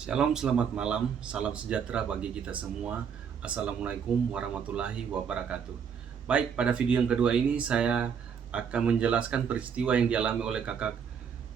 Shalom, selamat malam, salam sejahtera bagi kita semua. Assalamualaikum warahmatullahi wabarakatuh. Baik, pada video yang kedua ini saya akan menjelaskan peristiwa yang dialami oleh kakak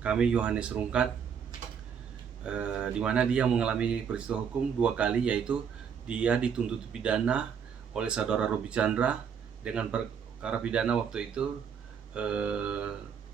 kami Yohanes Rungkat, di mana dia mengalami peristiwa hukum dua kali, yaitu dia dituntut pidana oleh saudara Robi Chandra dengan perkara pidana waktu itu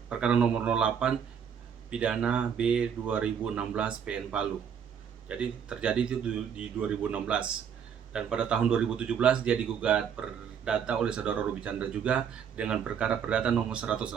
perkara nomor 08 pidana B 2016 PN Palu. Jadi terjadi itu di 2016, dan pada tahun 2017 dia digugat perdata oleh saudara Robi Chandra juga dengan perkara perdata nomor 140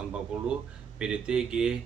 PDT G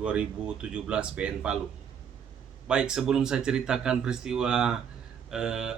2017 PN Palu. Baik, sebelum saya ceritakan peristiwa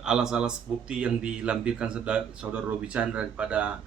alas-alas bukti yang dilampirkan saudara Robi Chandra pada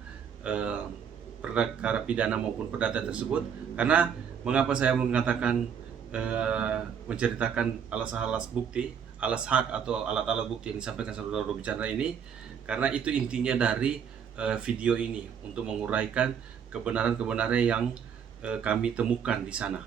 perkara pidana maupun perdata tersebut, karena mengapa saya mengatakan menceritakan alas-alas bukti, alas hak atau alat-alat bukti yang disampaikan saudara Robi Chandra ini, karena itu intinya dari video ini untuk menguraikan kebenaran-kebenaran yang kami temukan di sana.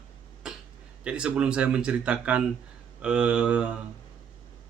Jadi sebelum saya menceritakan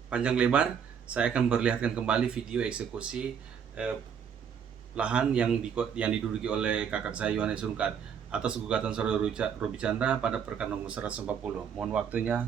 panjang lebar, saya akan perlihatkan kembali video eksekusi lahan yang diduduki oleh kakak saya Yohanes Rungkat atas gugatan saudara Robi Chandra pada perkara nomor 140. Mohon waktunya.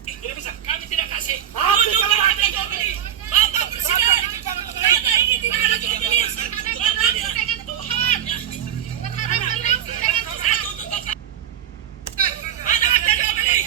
Kami tidak kasih. Tunjukkan ada jual beli. Bapak Presiden, data ini tidak ada jual beli. Bapak dengan Tuhan. Mana ada jual beli?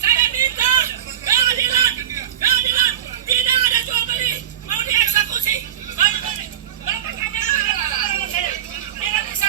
Saya minta keadilan, keadilan. Tidak ada jual beli. Mau dieksekusi. Bapak kami tidak bisa.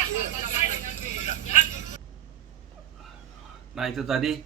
Nah, itu tadi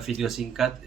video singkat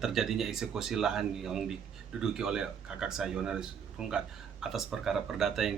terjadinya eksekusi lahan yang diduduki oleh kakak saya Yohanes Rungkat atas perkara perdata yang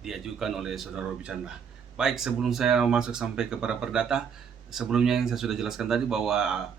diajukan oleh saudara Robi Chandra. Baik, sebelum saya masuk sampai ke para perdata, sebelumnya yang saya sudah jelaskan tadi bahwa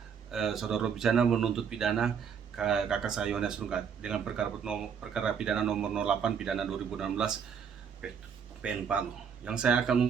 saudara Robi Chandra menuntut pidana kakak saya Yohanes Rungkat dengan perkara pidana nomor 08 pidana 2016 PN Palu. Yang saya akan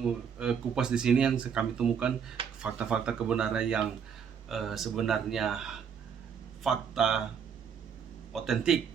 kupas di sini yang kami temukan fakta-fakta kebenaran yang sebenarnya fakta otentik,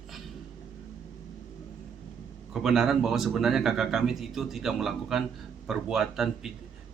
kebenaran bahwa sebenarnya kakak kami itu tidak melakukan perbuatan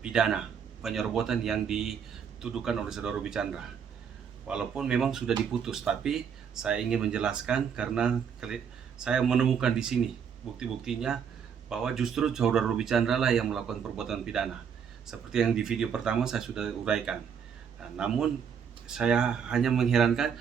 pidana penyerbuatan yang dituduhkan oleh saudara Robi Chandra. Walaupun memang sudah diputus, tapi saya ingin menjelaskan karena saya menemukan di sini bukti-buktinya bahwa justru saudara Robi Chandra lah yang melakukan perbuatan pidana. Seperti yang di video pertama saya sudah uraikan. Nah, namun saya hanya mengherankan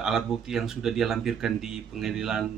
alat bukti yang sudah dia lampirkan di pengadilan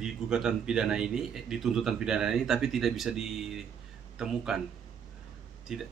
di gugatan pidana ini, di tuntutan pidana ini, tapi tidak bisa ditemukan.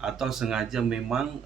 Atau sengaja memang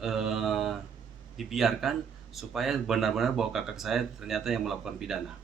dibiarkan supaya benar-benar bahwa kakak saya ternyata yang melakukan pidana.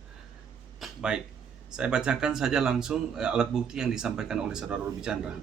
Baik, saya bacakan saja langsung alat bukti yang disampaikan oleh saudara Robi Chandra.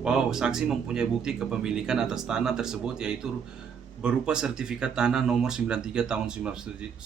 Wow, saksi mempunyai bukti kepemilikan atas tanah tersebut, yaitu berupa sertifikat tanah nomor 93 tahun 1973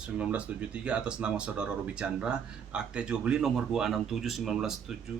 atas nama saudara Robi Chandra, akte jual beli nomor 267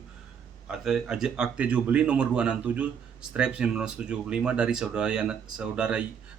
akte jual beli nomor 267 strip 1975 dari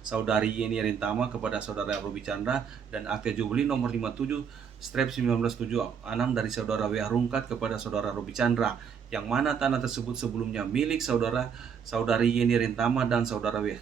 saudari Yeni Rintama kepada saudara Robi Chandra, dan akte jual beli nomor 57 strip 1976 dari saudara W.A. Rungkat kepada saudara Robi Chandra, yang mana tanah tersebut sebelumnya milik saudari Yeni Rintama dan saudara W.A.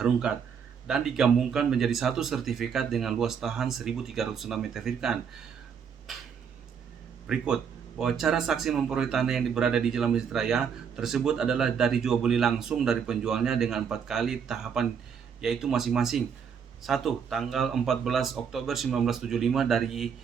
Rungkat, dan digabungkan menjadi satu sertifikat dengan luas lahan 1.306 meter persegi. Berikut bahwa cara saksi memperoleh tanah yang berada di Jalan Masjid Raya tersebut adalah dari jual beli langsung dari penjualnya dengan 4 kali tahapan, yaitu masing-masing: 1. Tanggal 14 Oktober 1975 dari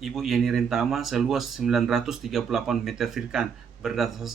Ibu Yeni Rintama seluas 938 meter persegi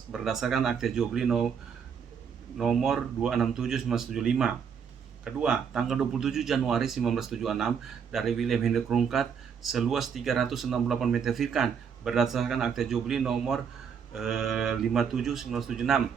berdasarkan akte jual beli nomor 267/1975. Kedua, tanggal 27 Januari 1976 dari William Hendrik Rungkat seluas 368 meter persegi berdasarkan akte jual beli nomor 57/1976.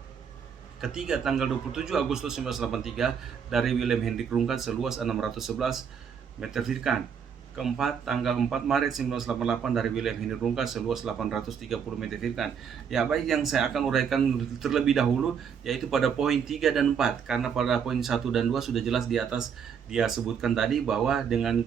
Ketiga, tanggal 27 Agustus 1983 dari William Hendrik Rungkat seluas 611 meter persegi. keempat tanggal 4 Maret 1988 dari William Henry Rungkat seluas 830 meter firkan. Ya baik, yang saya akan uraikan terlebih dahulu yaitu pada poin 3 dan 4, karena pada poin 1 dan 2 sudah jelas di atas dia sebutkan tadi bahwa dengan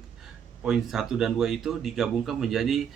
poin 1 dan 2 itu digabungkan menjadi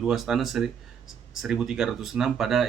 luas tanah 1306 pada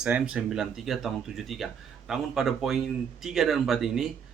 SAM 93 tahun 73. Namun pada poin 3 dan 4 ini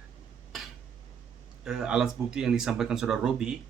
alat bukti yang disampaikan saudara Robi,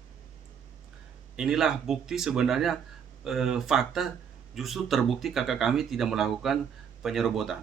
inilah bukti sebenarnya fakta justru terbukti kakak kami tidak melakukan penyerobotan.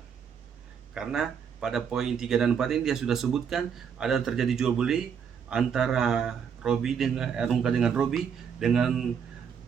Karena pada poin 3 dan 4 ini dia sudah sebutkan ada terjadi jual beli antara Robi dengan Rungkat dengan Robi dengan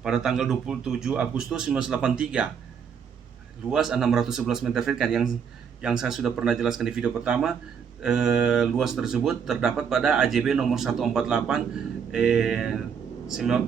pada tanggal 27 Agustus 1983 luas 611 meter firkan yang saya sudah pernah jelaskan di video pertama. Luas tersebut terdapat pada AJB nomor 148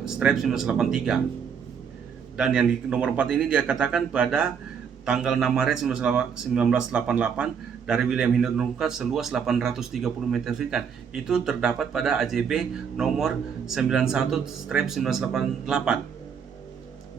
strip 1983, dan yang di nomor 4 ini dia katakan pada tanggal 6 Maret 1988 dari William Henry Rungkat seluas 830 meter firkan. Itu terdapat pada AJB nomor 91 strip 1988.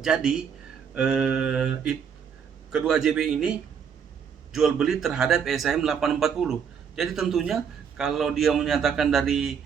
Jadi kedua AJB ini jual beli terhadap SAM 840. Jadi tentunya kalau dia menyatakan dari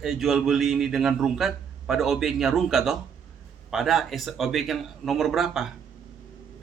jual beli ini dengan Rungkat pada objeknya Rungkat pada objek yang nomor berapa?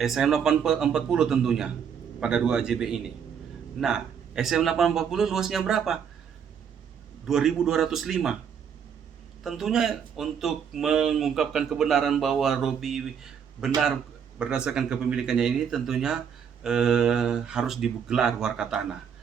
SAM 840 tentunya pada 2 AJB ini. Nah, SAM 840 luasnya berapa? 2205. Tentunya untuk mengungkapkan kebenaran bahwa Robi benar berdasarkan kepemilikannya ini tentunya harus digelar warka tanah.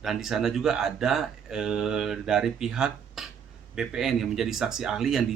Dan di sana juga ada dari pihak BPN yang menjadi saksi ahli yang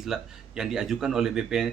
diajukan oleh BPN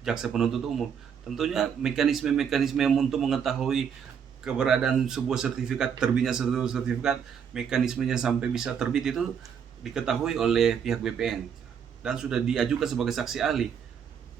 jaksa penuntut umum. Tentunya mekanisme-mekanisme untuk mengetahui keberadaan sebuah sertifikat, terbitnya sebuah sertifikat, mekanismenya sampai bisa terbit itu diketahui oleh pihak BPN dan sudah diajukan sebagai saksi ahli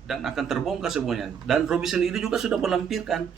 dan akan terbongkar semuanya. Dan Robi sendiri juga sudah melampirkan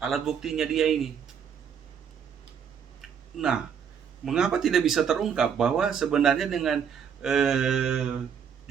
alat buktinya dia ini. Nah, mengapa tidak bisa terungkap bahwa sebenarnya dengan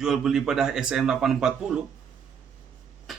jual beli pada SM 840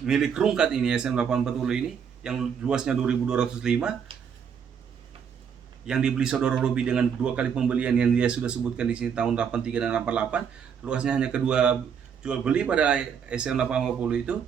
milik Rungkat ini, SM 840 ini yang luasnya 2205 yang dibeli saudara Robi dengan 2 kali pembelian yang dia sudah sebutkan di sini tahun 83 dan 88, luasnya hanya kedua jual beli pada SM 840 itu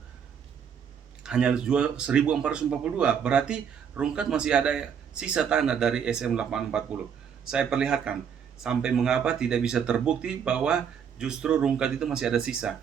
hanya jual 1442. Berarti Rungkat masih ada sisa tanah dari SM 840. Saya perlihatkan sampai mengapa tidak bisa terbukti bahwa justru Rungkat itu masih ada sisa.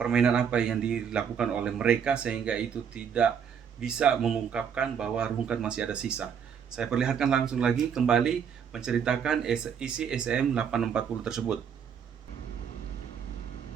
Permainan apa yang dilakukan oleh mereka sehingga itu tidak bisa mengungkapkan bahwa Rungkat masih ada sisa. Saya perlihatkan langsung lagi kembali menceritakan isi SM 840 tersebut.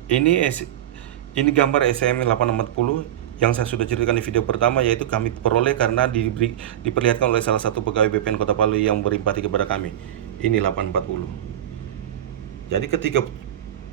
Ini gambar SM 840 yang saya sudah ceritakan di video pertama, yaitu kami peroleh karena diperlihatkan oleh salah satu pegawai BPN Kota Palu yang berimpati kepada kami. Ini 840. Jadi ketika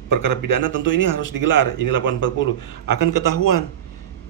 perkara pidana tentu ini harus digelar. Ini 840 akan ketahuan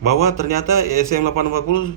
bahwa ternyata SM 840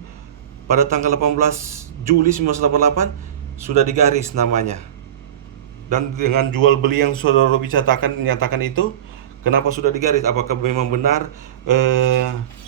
pada tanggal 18 Juli 1988 sudah digaris namanya. Dan dengan jual beli yang saudara Robi nyatakan itu, kenapa sudah digaris? Apakah memang benar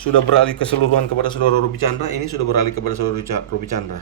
sudah beralih keseluruhan kepada saudara Robi Chandra? Ini sudah beralih kepada saudara Robi Chandra.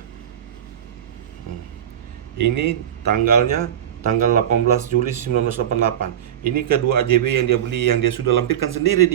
Ini tanggalnya tanggal 18 Juli 1988. Ini kedua AJB yang dia beli, yang dia sudah lampirkan sendiri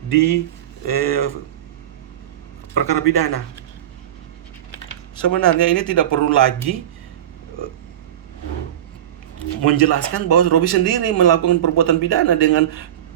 di perkara pidana. Sebenarnya ini tidak perlu lagi menjelaskan bahwa Robi sendiri melakukan perbuatan pidana dengan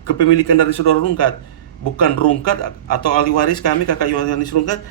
kepemilikan dari saudara Rungkat. Bukan Rungkat atau ahli waris kami, kakak Yohanes Rungkat,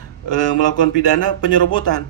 melakukan pidana penyerobotan.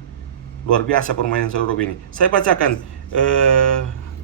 Luar biasa permainan saudara Robi ini. Saya bacakan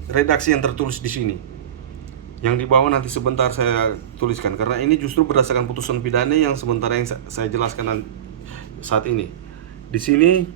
redaksi yang tertulis di sini. Yang di bawah nanti sebentar saya tuliskan, karena ini justru berdasarkan putusan pidana yang sementara yang saya jelaskan saat ini. Di sini,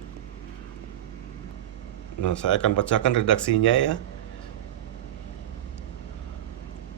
nah saya akan bacakan redaksinya ya.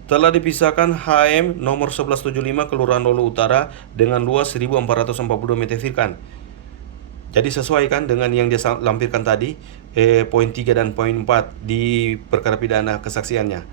Telah dipisahkan HM nomor 1175 Kelurahan Lolo Utara dengan luas 1442 meter firkan. Jadi sesuai kan dengan yang dia lampirkan tadi, poin 3 dan poin 4 di perkara pidana kesaksiannya.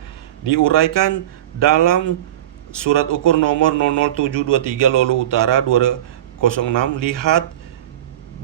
diuraikan dalam surat ukur nomor 00723 Lolo Utara 206. Lihat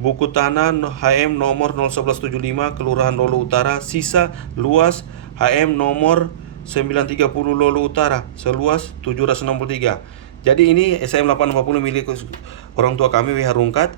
buku tanah HM nomor 01175 Kelurahan Lolo Utara, sisa luas HM nomor 930 Lolo Utara seluas 763. Jadi ini SM 840 milik orang tua kami WH Rungkat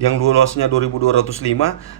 yang luasnya 2205.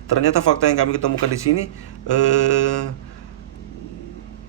Ternyata fakta yang kami ketemukan di sini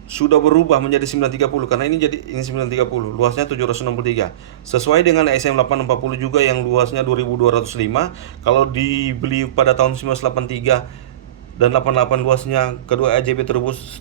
sudah berubah menjadi 930 karena ini 930, luasnya 763. Sesuai dengan SM 840 juga yang luasnya 2205. Kalau dibeli pada tahun 1983 dan 88 luasnya kedua AJB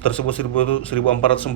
tersebut 1442,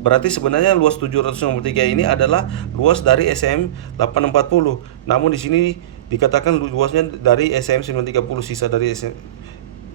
berarti sebenarnya luas 763 ini adalah luas dari SM 840. Namun di sini dikatakan luasnya dari SM 930, sisa dari SM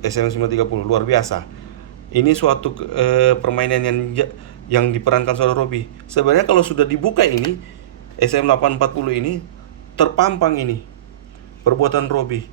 930. Luar biasa. Ini suatu permainan yang diperankan saudara Robi. Sebenarnya kalau sudah dibuka ini SM 840 ini terpampang ini perbuatan Robi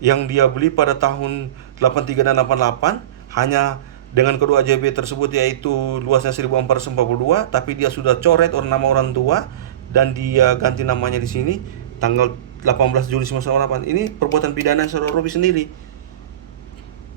yang dia beli pada tahun 83 dan 88 hanya dengan kedua AJB tersebut, yaitu luasnya 1442, tapi dia sudah coret nama orang tua dan dia ganti namanya di sini tanggal 18 Juli 1998. Ini perbuatan pidana saudara Robi sendiri.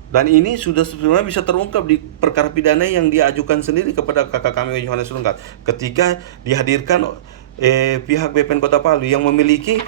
Dan ini sudah sebenarnya bisa terungkap di perkara pidana yang dia ajukan sendiri kepada kakak kami Yohanes Rungkat ketika dihadirkan pihak BPN Kota Palu yang memiliki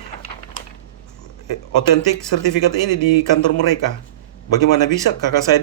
otentik sertifikat ini di kantor mereka. Bagaimana bisa kakak saya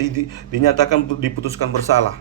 dinyatakan diputuskan bersalah?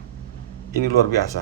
Ini luar biasa.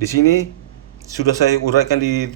Di sini sudah saya uraikan di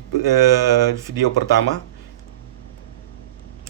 video pertama.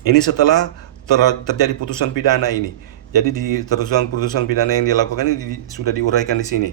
Ini setelah terjadi putusan pidana ini. Jadi di putusan pidana yang dilakukan ini sudah diuraikan di sini.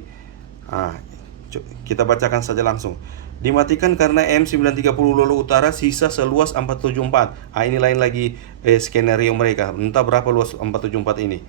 Kita bacakan saja langsung. Dimatikan karena M930 Lolo Utara sisa seluas 474. Ini lain lagi skenario mereka. Entah berapa luas 474 ini.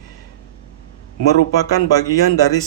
Merupakan bagian dari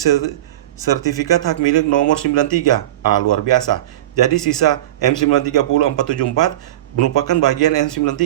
sertifikat hak milik nomor 93. Luar biasa. Jadi sisa M930 474 merupakan bagian M93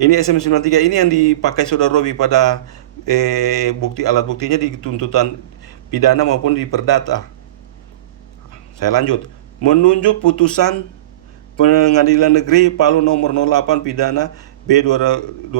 ini SM93 ini yang dipakai saudara Robi pada alat buktinya di tuntutan pidana maupun di perdata. Saya lanjut. Menunjuk putusan Pengadilan Negeri Palu nomor 08 pidana B 2016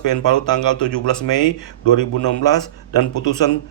PN Palu tanggal 17 Mei 2016 dan putusan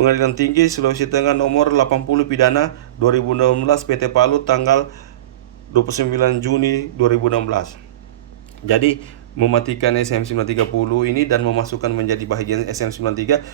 Pengadilan Tinggi Sulawesi Tengah nomor 80 pidana 2016 PT Palu tanggal 29 Juni 2016. Jadi mematikan SM930 ini dan memasukkan menjadi bagian SM93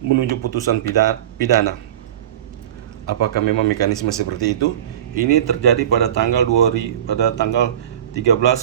menunjuk putusan pidana. Apakah memang mekanisme seperti itu? Ini terjadi pada tanggal 13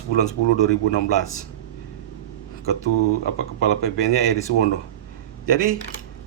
bulan 10 2016. Kepala PP-nya Eri Suwono. Jadi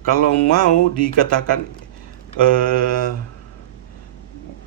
kalau mau dikatakan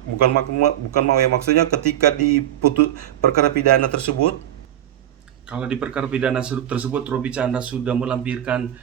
bukan mau ya, maksudnya ketika perkara pidana tersebut, kalau di perkara pidana tersebut Robi Chandra sudah melampirkan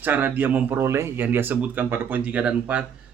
cara dia memperoleh yang dia sebutkan pada poin 3 dan 4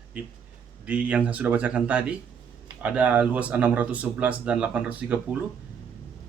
di yang saya sudah bacakan tadi, ada luas 611 dan 830,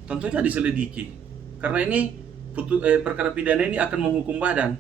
tentunya diselidiki. Karena ini perkara pidana ini akan menghukum badan.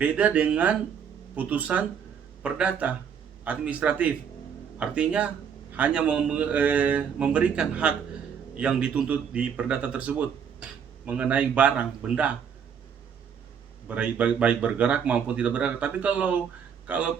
Beda dengan putusan perdata administratif. Artinya hanya memberikan hak yang dituntut di perdata tersebut mengenai barang, benda, baik bergerak maupun tidak bergerak. Tapi kalau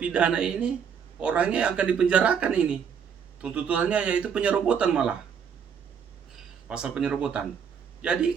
pidana ini orangnya akan dipenjarakan ini. Tuntutannya yaitu penyerobotan, malah pasal penyerobotan. Jadi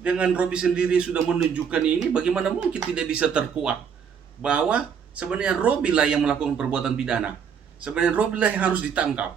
dengan Robi sendiri sudah menunjukkan ini, bagaimana mungkin tidak bisa terkuat bahwa sebenarnya Robi lah yang melakukan perbuatan pidana. Sebenarnya Robi lah yang harus ditangkap,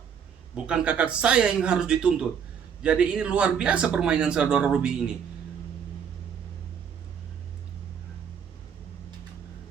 bukan kakak saya yang harus dituntut. Jadi ini luar biasa permainan saudara Robi ini.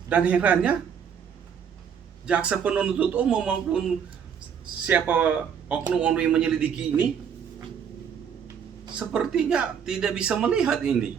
Dan herannya, jaksa penuntut umum maupun siapa oknum-oknum yang menyelidiki ini sepertinya tidak bisa melihat ini.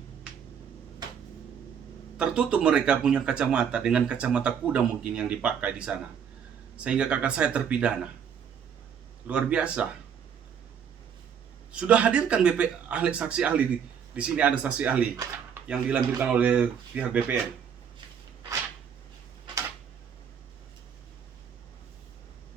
Tertutup mereka punya kacamata dengan kacamata kuda mungkin yang dipakai di sana. Sehingga kakak saya terpidana. Luar biasa. Sudah hadirkan saksi ahli di sini, ada saksi ahli yang dilampirkan oleh pihak BPN.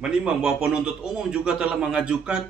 menimbang bahwa penuntut umum juga telah mengajukan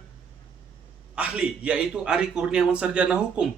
ahli, yaitu Ari Kurniawan sarjana hukum,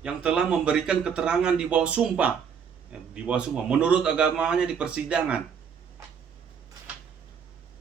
yang telah memberikan keterangan di bawah sumpah. Di bawah sumpah, menurut agamanya di persidangan,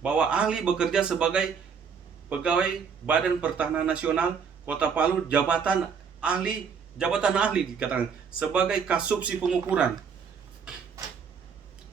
bahwa ahli bekerja sebagai pegawai Badan Pertahanan Nasional Kota Palu, jabatan ahli dikatakan sebagai kasubsi pengukuran.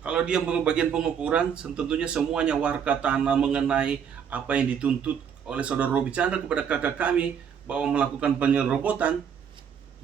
Kalau dia bagian pengukuran, tentunya semuanya warga tanah mengenai apa yang dituntut oleh saudara Roby Chandra kepada kakak kami bahwa melakukan penyerobotan.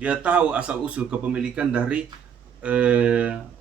Dia tahu asal usul kepemilikan dari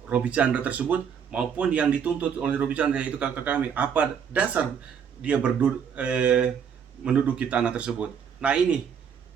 Roby Chandra tersebut maupun yang dituntut oleh Roby Chandra, yaitu kakak kami. Apa dasar dia menduduki tanah tersebut? Nah, ini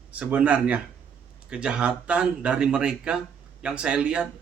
sebenarnya kejahatan dari mereka yang saya lihat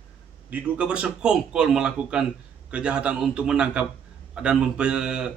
diduga bersekongkol melakukan kejahatan untuk menangkap dan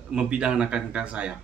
mempidanakan kakak saya.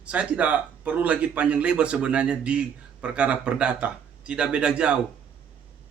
Saya tidak perlu lagi panjang lebar sebenarnya di perkara perdata. Tidak beda jauh.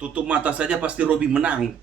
Tutup mata saja pasti Roby menang.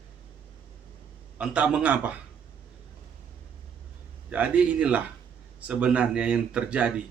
Entah mengapa. Jadi inilah sebenarnya yang terjadi.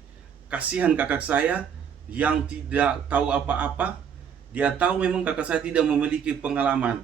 Kasihan kakak saya yang tidak tahu apa-apa. Dia tahu memang kakak saya tidak memiliki pengalaman.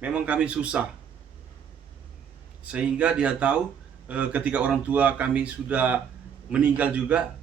Memang kami susah. Sehingga dia tahu ketika orang tua kami sudah meninggal juga,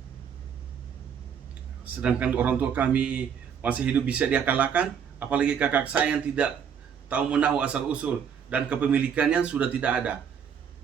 sedangkan orang tua kami masih hidup, bisa dia kalahkan. Apalagi kakak saya yang tidak tahu menahu asal usul dan kepemilikannya sudah tidak ada.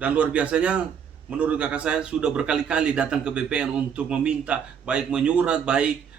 Dan luar biasanya, menurut kakak saya sudah berkali-kali datang ke BPN untuk meminta, baik menyurat, baik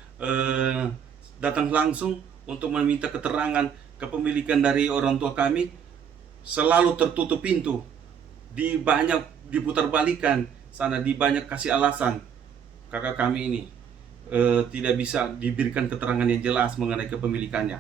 datang langsung untuk meminta keterangan kepemilikan dari orang tua kami. Selalu tertutup pintu, diputar-balikan sana, banyak kasih alasan. Kakak kami ini tidak bisa diberikan keterangan yang jelas mengenai kepemilikannya.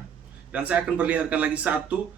Dan saya akan perlihatkan lagi satu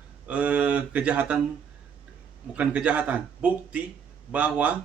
bukti bahwa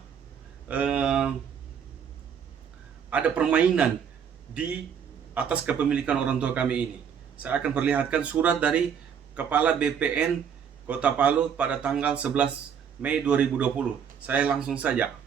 ada permainan di atas kepemilikan orang tua kami ini. Saya akan perlihatkan surat dari Kepala BPN Kota Palu pada tanggal 11 Mei 2020. Saya langsung saja.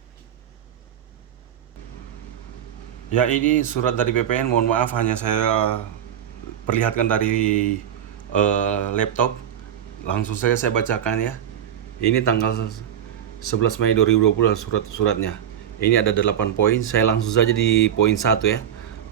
Ya, ini surat dari BPN. Mohon maaf, hanya saya perlihatkan dari laptop. Langsung saja saya bacakan ya. Ini tanggal 11 Mei 2020 suratnya. Ini ada 8 poin. Saya langsung saja di poin 1 ya,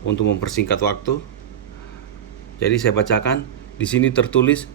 untuk mempersingkat waktu. Jadi saya bacakan. Di sini tertulis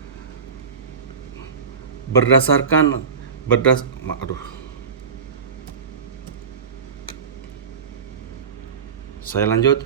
Saya lanjut.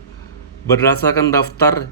Berdasarkan daftar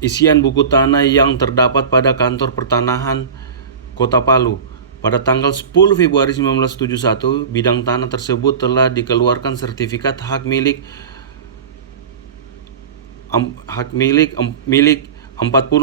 isian buku tanah yang terdapat pada kantor pertanahan Kota Palu pada tanggal 10 Februari 1971, bidang tanah tersebut telah dikeluarkan sertifikat hak milik 40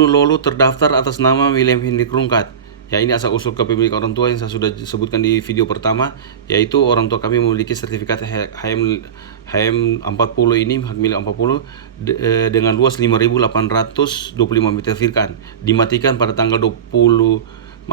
lolo terdaftar atas nama William Hendrik Rungkat. Ya, ini asal usul kepemilikan orang tua yang saya sudah sebutkan di video pertama, yaitu orang tua kami memiliki sertifikat HM 40 ini, hak milik 40 dengan luas 5.825 meter virkan, dimatikan pada tanggal 4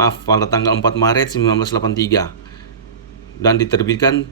Maret 1983 dan diterbitkan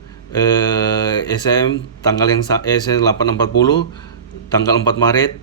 SM tanggal yang SM 840 tanggal 4 Maret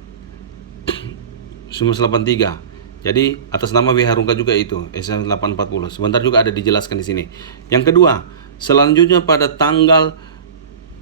1983. Jadi atas nama WH Rungkat juga itu SM 840. Sebentar juga ada dijelaskan di sini. Yang kedua, selanjutnya pada tahun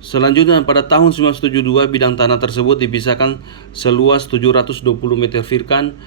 1972 bidang tanah tersebut dipisahkan seluas 720 meter virkan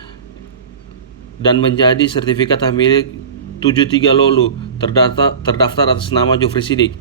dan menjadi sertifikat hak milik 73 lolo terdaftar atas nama Jofri Sidik.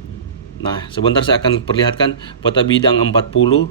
Nah, sebentar saya akan perlihatkan peta bidang 40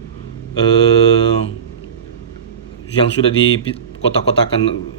yang sudah dikotak-kotakan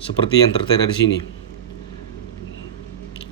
seperti yang tertera di sini.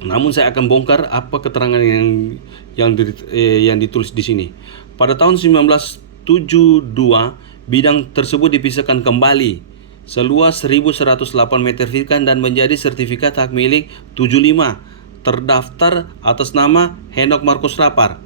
Namun saya akan bongkar apa keterangan yang ditulis di sini. Pada tahun 1972 bidang tersebut dipisahkan kembali seluas 1.108 meter virkan dan menjadi sertifikat hak milik 75 terdaftar atas nama Henok Markus Rapar.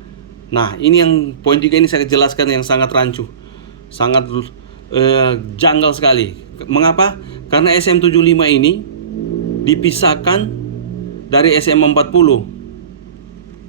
Nah, ini yang poin 3 ini saya jelaskan yang sangat rancu, sangat janggal sekali. Mengapa? Karena SM75 ini dipisahkan dari SM40.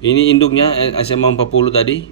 Ini induknya SM40 tadi.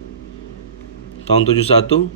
tahun 71.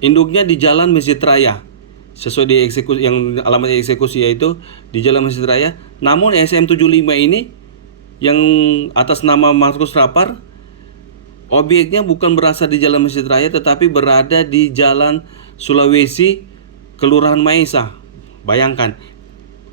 Induknya di Jalan Masjid Raya, sesuai di eksekusi, yang alamat eksekusi yaitu di Jalan Masjid Raya. Namun SM75 ini yang atas nama Markus Rapar, objeknya bukan berasal di Jalan Masjid Raya tetapi berada di Jalan Sulawesi, Kelurahan Maesa. Bayangkan,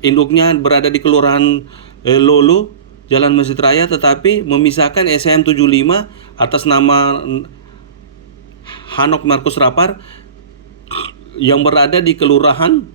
induknya berada di Kelurahan Lolo, Jalan Masjid Raya, tetapi memisahkan SM75 atas nama Hanok Markus Rapar yang berada di Kelurahan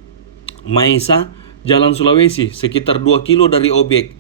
Maesa, Jalan Sulawesi, sekitar 2 kilo dari objek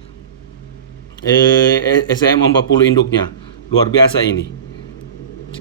SM40 induknya. Luar biasa ini.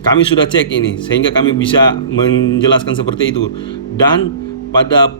Kami sudah cek ini sehingga kami bisa menjelaskan seperti itu. Dan pada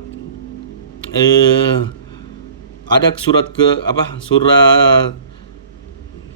ada surat surat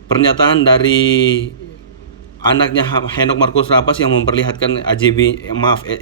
pernyataan dari anaknya Henok Markus Rapar yang memperlihatkan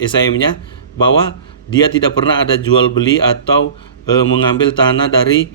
SAM-nya bahwa dia tidak pernah ada jual beli atau mengambil tanah dari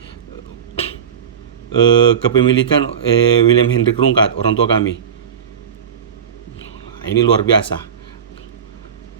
kepemilikan William Hendrik Rungkat, orang tua kami. Nah, ini luar biasa.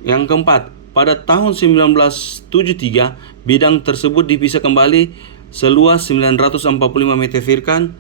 Yang keempat, pada tahun 1973 bidang tersebut dipisah kembali seluas 945 meter firkan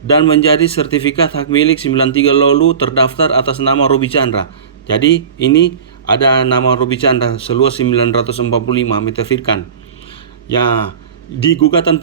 dan menjadi sertifikat hak milik 93 Lolu terdaftar atas nama Robi Chandra. Jadi ini ada nama Robi Chandra seluas 945 meter firkan. Ya, di gugatan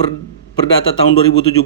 perdata tahun 2017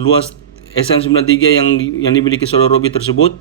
luas SM93 yang dimiliki saudara Robi tersebut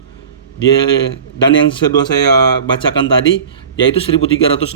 dia, dan yang sudah saya bacakan tadi yaitu 1306.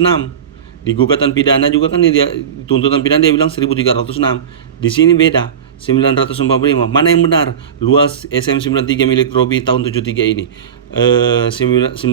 Di gugatan pidana juga kan dia, tuntutan pidana dia bilang 1306. Di sini beda 945. Mana yang benar? Luas SM93 milik Robi tahun 73 ini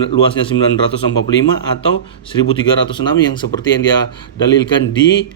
luasnya 945 atau 1306 yang seperti yang dia dalilkan di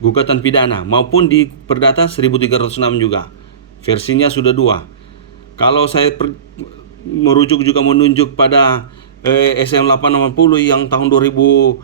gugatan pidana maupun di perdata 1306 juga. Versinya sudah dua. Kalau saya merujuk juga menunjuk pada SM860 yang tahun 2016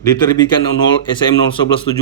diterbitkan SM01175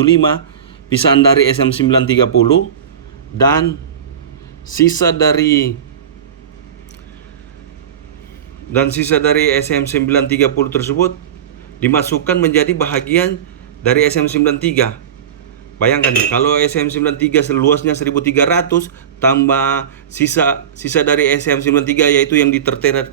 pisahan dari SM930 dan sisa dari SM930 tersebut dimasukkan menjadi bahagian dari SM93. Bayangkan kalau SM93 seluasnya 1300 tambah sisa dari SM93 yaitu yang ditertera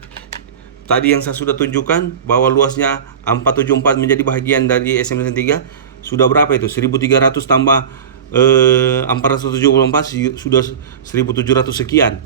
tadi yang saya sudah tunjukkan bahwa luasnya 474 menjadi bahagian dari SM93, sudah berapa itu? 1300 tambah 474 sudah 1700 sekian.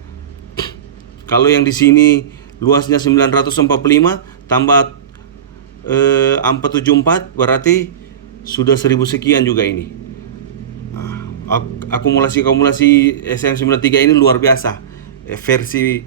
Kalau yang di sini luasnya 945 tambah 474 berarti sudah 1000 sekian juga ini. Akumulasi SM93 ini luar biasa, versi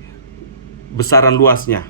besaran luasnya.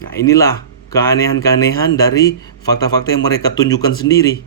Nah, inilah keanehan-keanehan dari fakta-fakta yang mereka tunjukkan sendiri,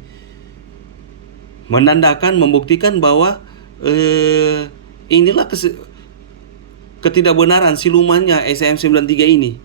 menandakan, membuktikan bahwa inilah ketidakbenaran silumannya SM93 ini.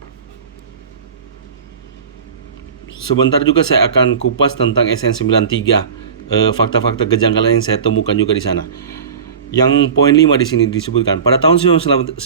Sebentar juga saya akan kupas tentang SM93. Fakta-fakta kejanggalan yang saya temukan juga di sana. Yang poin 5 di sini disebutkan, pada tahun 1983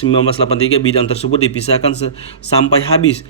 bidang tersebut dipisahkan sampai habis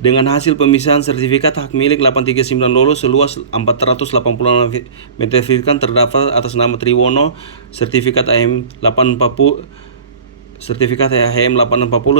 dengan hasil pemisahan sertifikat hak milik 839 Lolo seluas 486 meter firkan terdaftar atas nama Triwono, sertifikat AM 840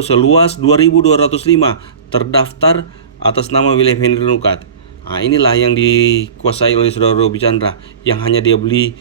seluas 2205 terdaftar atas nama William Henry Rungkat. Nah, inilah yang dikuasai oleh saudara Robi Chandra yang hanya dia beli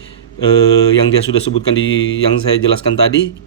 yang dia sudah sebutkan di yang saya jelaskan tadi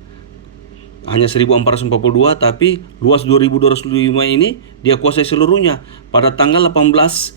hanya 1442, tapi luas 2205 ini dia kuasai seluruhnya pada tanggal 18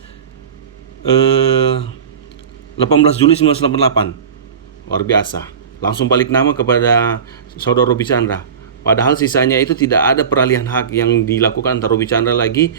Juli 1988. Luar biasa. Langsung balik nama kepada saudara Robi Chandra. Padahal sisanya itu tidak ada peralihan hak yang dilakukan antara Robi Chandra lagi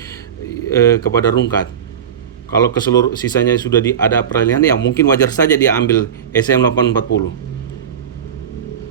kepada Rungkat. Kalau sisanya sudah ada peralihan, ya mungkin wajar saja dia ambil SM840.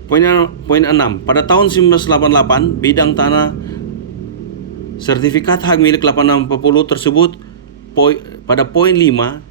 Poin 6. Pada tahun 1988, bidang tanah sertifikat hak milik 8640 tersebut pada poin 5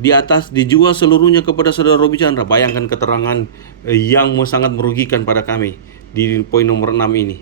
di atas dijual seluruhnya kepada saudara Robi Chandra. Bayangkan keterangan yang sangat merugikan pada kami di poin nomor 6 ini.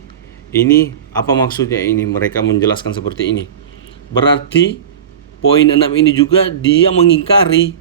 Ini apa maksudnya ini? Mereka menjelaskan seperti ini. Berarti poin 6 ini juga dia mengingkari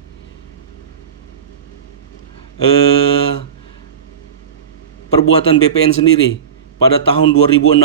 perbuatan BPN sendiri pada tahun 2016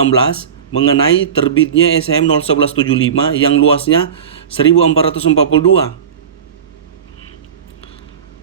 mengenai terbitnya SHM 01175 yang luasnya 1442.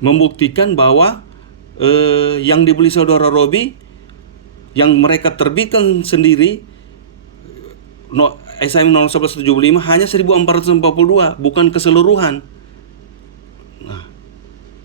Membuktikan bahwa yang dibeli saudara Robi yang mereka terbitkan sendiri SHM 01175 hanya 1442, bukan keseluruhan. Nah,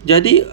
jadi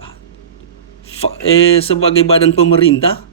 sebagai badan pemerintah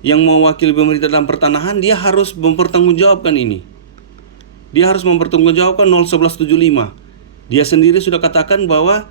yang mewakili pemerintah dalam pertanahan, dia harus mempertanggungjawabkan ini. Dia harus mempertanggungjawabkan 01175. Dia sendiri sudah katakan bahwa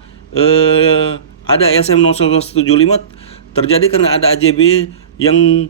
ada SHM 01175 terjadi karena ada AJB yang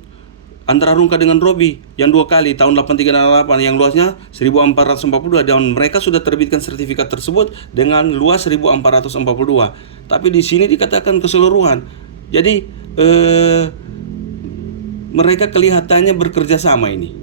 antara Rungkat dengan Robi yang 2 kali tahun 83 dan 88 yang luasnya 1442, dan mereka sudah terbitkan sertifikat tersebut dengan luas 1442. Tapi di sini dikatakan keseluruhan. Jadi mereka kelihatannya bekerja sama ini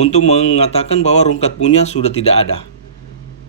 untuk mengatakan bahwa Rungkat punya sudah tidak ada.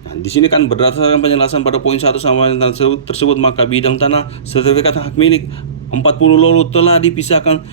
Nah, di sini kan berdasarkan penjelasan pada poin 1 sama tersebut, maka bidang tanah sertifikat hak milik 40 lolo telah dipisahkan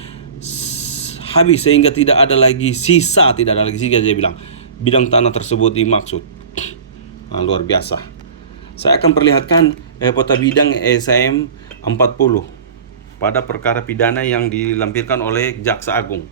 habis sehingga tidak ada lagi sisa, dia bilang. Bidang tanah tersebut dimaksud. Nah, luar biasa. Saya akan perlihatkan peta bidang SHM 40 pada perkara pidana yang dilampirkan oleh Jaksa Agung.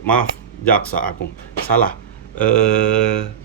Maaf, Jaksa Agung. Salah.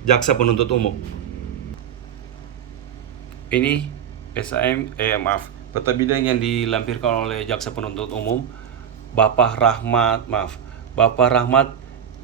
Jaksa Penuntut Umum. Ini SHM peta bidang yang dilampirkan oleh Jaksa Penuntut Umum Bapak Rahmat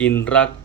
Indrak.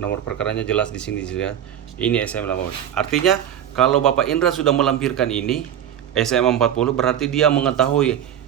Nomor perkaranya jelas di sini ya. Ini SHM 40. Artinya kalau Bapak Indra sudah melampirkan ini SHM 40, berarti dia mengetahui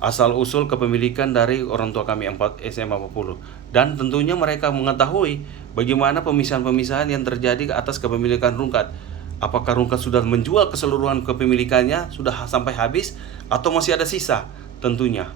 asal usul kepemilikan dari orang tua kami SHM 40, dan tentunya mereka mengetahui bagaimana pemisahan-pemisahan yang terjadi atas kepemilikan Rungkat. Apakah Rungkat sudah menjual keseluruhan kepemilikannya, sudah sampai habis, atau masih ada sisa tentunya.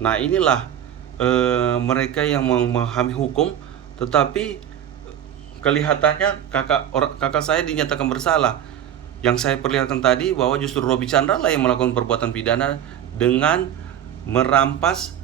Nah, inilah mereka yang memahami hukum, tetapi kelihatannya kakak saya dinyatakan bersalah. Yang saya perlihatkan tadi bahwa justru Robi Chandra lah yang melakukan perbuatan pidana dengan merampas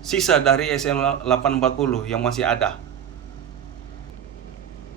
sisa dari SHM 840 yang masih ada.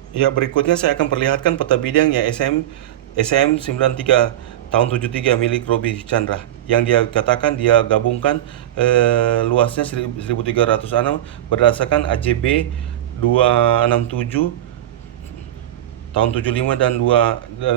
Ya, berikutnya saya akan perlihatkan peta bidang ya SHM 93 tahun 73 milik Robi Chandra, yang dia katakan dia gabungkan luasnya 1306 berdasarkan AJB 267 tahun 75 dan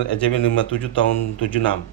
AJB 57 tahun 76.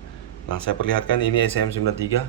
Nah, saya perlihatkan ini SHM 93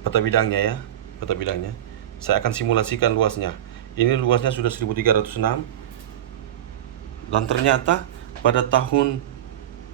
peta bidangnya ya, peta bidangnya. Saya akan simulasikan luasnya. Ini luasnya sudah 1306. Dan ternyata pada tahun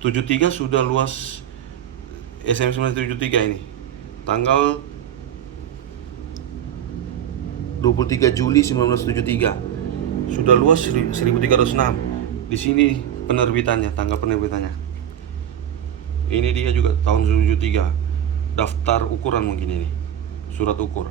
73 sudah luas SHM 973 ini. Tanggal 23 Juli 1973 sudah luas 1306. Di sini penerbitannya, tanggal penerbitannya. Ini dia juga tahun 73. Daftar ukuran mungkin ini. Surat ukur.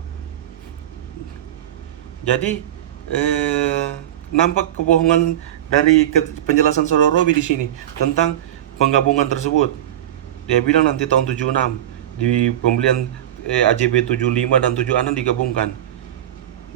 Jadi nampak kebohongan dari penjelasan saudara Robi di sini tentang penggabungan tersebut. Dia bilang nanti tahun 76 di pembelian AJB 75 dan 76 digabungkan.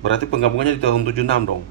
Berarti penggabungannya di tahun 76 dong.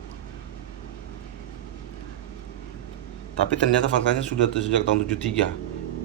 Tapi ternyata faktanya sudah sejak tahun 73.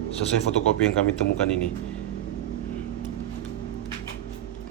Sesuai fotokopi yang kami temukan ini.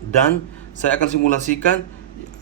Dan saya akan simulasikan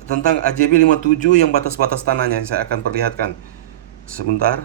tentang AJB 57 yang batas-batas tanahnya. Saya akan perlihatkan sebentar.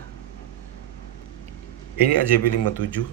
Ini AJB 57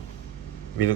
milik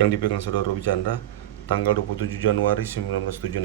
yang dipegang saudara Robi Chandra tanggal 27 Januari 1976.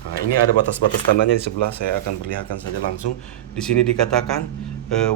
Nah, ini ada batas-batas tanahnya di sebelah. Saya akan perlihatkan saja langsung. Di sini dikatakan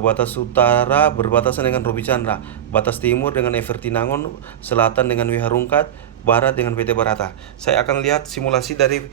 batas utara berbatasan dengan Robi Chandra, batas timur dengan Evertinangon, selatan dengan WH Rungkat, barat dengan PT Barata. Saya akan lihat simulasi dari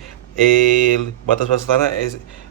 batas-batas tanah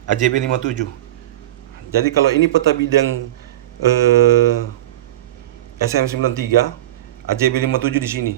AJB 57. Jadi kalau ini peta bidang SM93, AJB 57 di sini.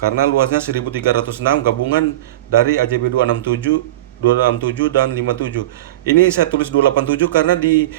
Karena luasnya 1306 gabungan dari AJB 267 dan 57. Ini saya tulis 287 karena di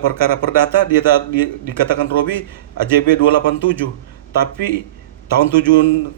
perkara perdata dikatakan Robi AJB 287, tapi tahun 75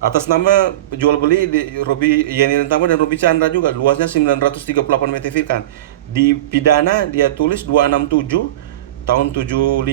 atas nama jual beli di Robi Yeni Rentama dan Robi Chandra juga, luasnya 938 meter kan. Di pidana dia tulis 267 tahun 75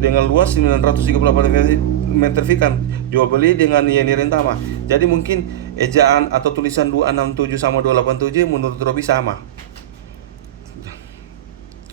dengan luas 938 meter kan, jual beli dengan Yeni Rentama. Jadi mungkin ejaan atau tulisan 267 sama 287 menurut Robi sama.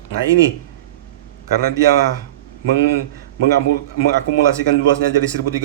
Nah ini karena dia mengakumulasikan luasnya jadi 1306,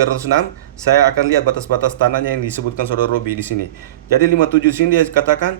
saya akan lihat batas-batas tanahnya yang disebutkan saudara Robi di sini. Jadi 57 sini dia katakan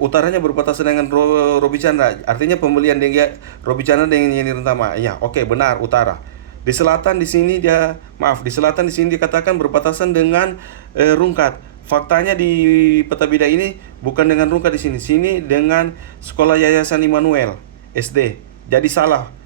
utaranya berbatasan dengan Robi Chandra, artinya pembelian dengan Robi Chandra dengan Yeni Rentama. Ya, oke, benar, utara. Di selatan di sini dikatakan berbatasan dengan Rungkat. Faktanya di peta bidang ini bukan dengan Rungkat di sini. Sini dengan Sekolah Yayasan Immanuel SD. Jadi salah.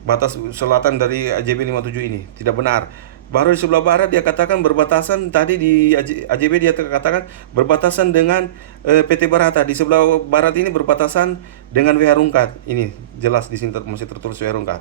Batas selatan dari AJB 57 ini tidak benar. Baru di sebelah barat dia katakan berbatasan, tadi di AJB dia katakan berbatasan dengan PT Barata. Di sebelah barat ini berbatasan dengan WH Rungkat. Ini jelas di sini masih tertulis WH Rungkat.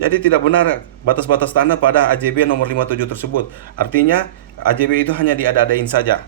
Jadi tidak benar batas-batas tanah pada AJB nomor 57 tersebut. Artinya AJB itu hanya diada-adain saja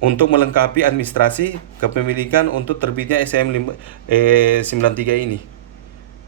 untuk melengkapi administrasi kepemilikan untuk terbitnya SM 93 ini.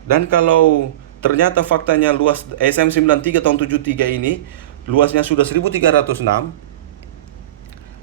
Dan kalau ternyata faktanya luas SM93 tahun 73 ini luasnya sudah 1306,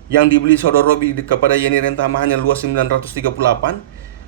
yang dibeli saudara Robi kepada Yeni Rentama hanya luas 938,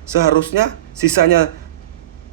seharusnya sisanya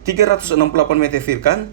368 meter kan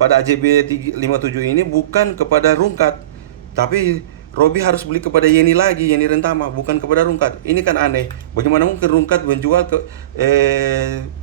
pada AJB 57 ini bukan kepada Rungkat, tapi Robi harus beli kepada Yeni lagi, Yeni Rentama, bukan kepada Rungkat. Ini kan aneh. Bagaimana mungkin Rungkat menjual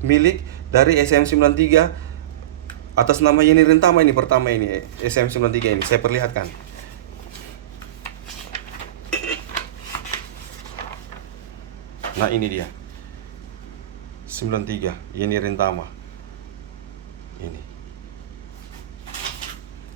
milik dari SM93 atas nama Yeni Rentama ini, pertama ini SM93 ini saya perlihatkan. Nah ini dia 93 Yeni Rentama ini.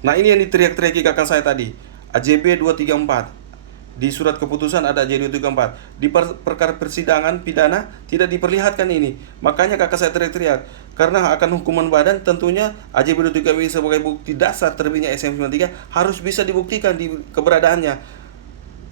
Nah ini yang diteriak-teriaki kakak saya tadi, AJB 234. Di surat keputusan ada AJB 234. Di perkara persidangan pidana tidak diperlihatkan ini. Makanya kakak saya teriak-teriak. Karena akan hukuman badan, tentunya AJB 234 sebagai bukti dasar terbitnya SM93 harus bisa dibuktikan di keberadaannya.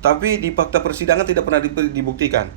Tapi di fakta persidangan tidak pernah dibuktikan.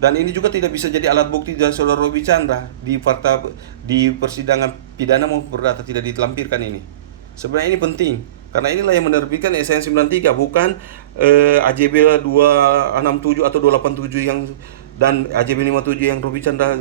Dan ini juga tidak bisa jadi alat bukti dari saudara Robi Chandra di persidangan pidana maupun perdata, tidak ditampilkan ini. Sebenarnya ini penting. Karena inilah yang menerbitkan SM93, bukan AJB 267 atau 287 yang dan AJB 57 yang Robi Chandra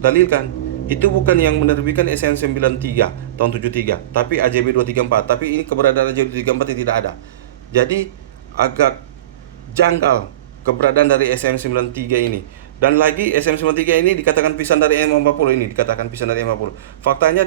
dalilkan. Itu bukan yang menerbitkan SM93 tahun 73, tapi AJB 234. Tapi ini keberadaan AJB 234 tidak ada. Jadi agak janggal keberadaan dari SM93 ini. Dan lagi SM93 ini dikatakan pisan dari M40 ini, dikatakan pisan dari M40. Faktanya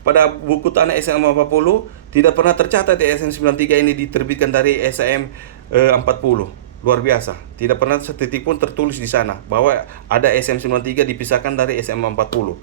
pada buku tanah SM40 tidak pernah tercatat SM93 ini diterbitkan dari SM40. Luar biasa. Tidak pernah setitik pun tertulis di sana bahwa ada SM93 dipisahkan dari SM40.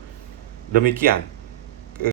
Demikian.